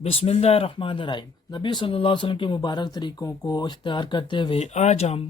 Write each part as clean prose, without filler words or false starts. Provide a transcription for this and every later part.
بسم اللہ الرحمن الرحیم۔ نبی صلی اللہ علیہ وسلم کے مبارک طریقوں کو اختیار کرتے ہوئے آج ہم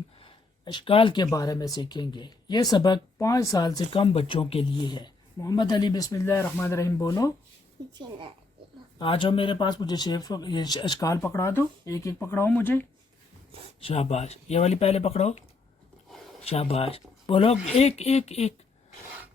اشکال کے بارے میں سیکھیں گے۔ یہ سبق 5 سال سے کم بچوں کے لیے ہے۔ محمد علی بسم اللہ الرحمن الرحیم بولو۔ آ جاؤ میرے پاس، مجھے یہ اشکال پکڑا دو، ایک ایک پکڑاؤ مجھے۔ شاباش، یہ والی پہلے پکڑو، شاباش۔ بولو ایک ایک ایک،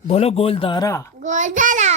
بولو گولدارا۔ گولدارا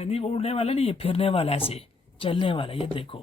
نہیں، اڑنے والا نہیں، یہ پھرنے والا، ایسے چلنے والا، یہ دیکھو۔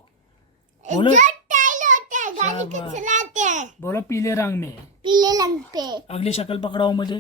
بولو بولو پیلے رنگ میں، پیلے رنگ پہ۔ اگلی شکل پکڑاؤ مجھے۔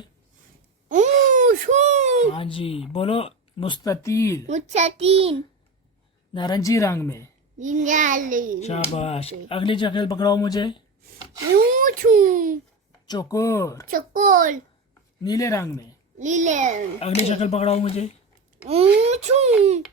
ہاں جی، بولو مستطیل، مستطیل، نارنجی رنگ میں۔ شاباش، اگلی شکل پکڑاؤ مجھے۔ چوکور، چکول، نیلے رنگ میں۔ لیلے، اگلی شکل پکڑاؤ مجھے۔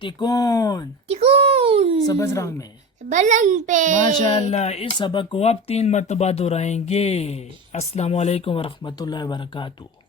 تکون، تکون، سبز رنگ میں۔ بلنگ پہ۔ ماشاء اللہ، اس سبق کو اب 3 مرتبہ دہرائیں گے۔ السلام علیکم ورحمۃ اللہ وبرکاتہ۔